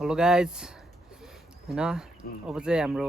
hello guys हैन अब चाहिँ हाम्रो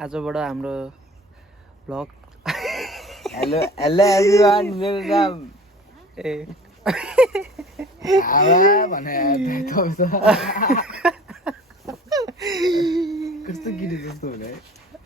आजबाट हाम्रो भ्लग हेलो हेलो एभ्रीवान मेरो नाम ए कस्तो गिरे जस्तो हुने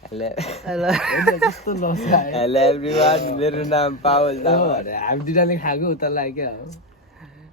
हेलो हेलो जस्तो नसाए हेलो एभ्रीवान मेरो नाम पावल दावा हामी दुईटाले खाएको उता लाग्यो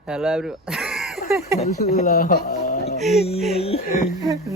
हेलो एभ्री ल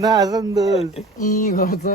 नहाँसन दोस इ गर्छ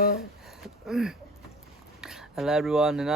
हेलो एभ्रीवान हैन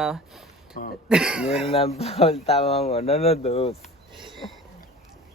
मेरो नाम पावल तामाङ भन न दोस्त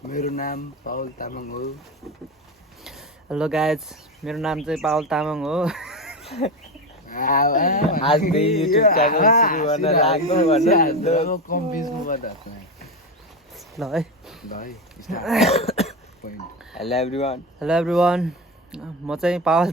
मेरो नाम पावल तामाङ हो हेलो गाइज मेरो नाम चाहिँ पावल तामाङ हो आजदेखि युट्युब च्यानल सुरु गर्न लाग्यो भन न दोस्त कम बेच्नु पर्छ ल है ल है point hello everyone hello everyone म चाहिँ पावल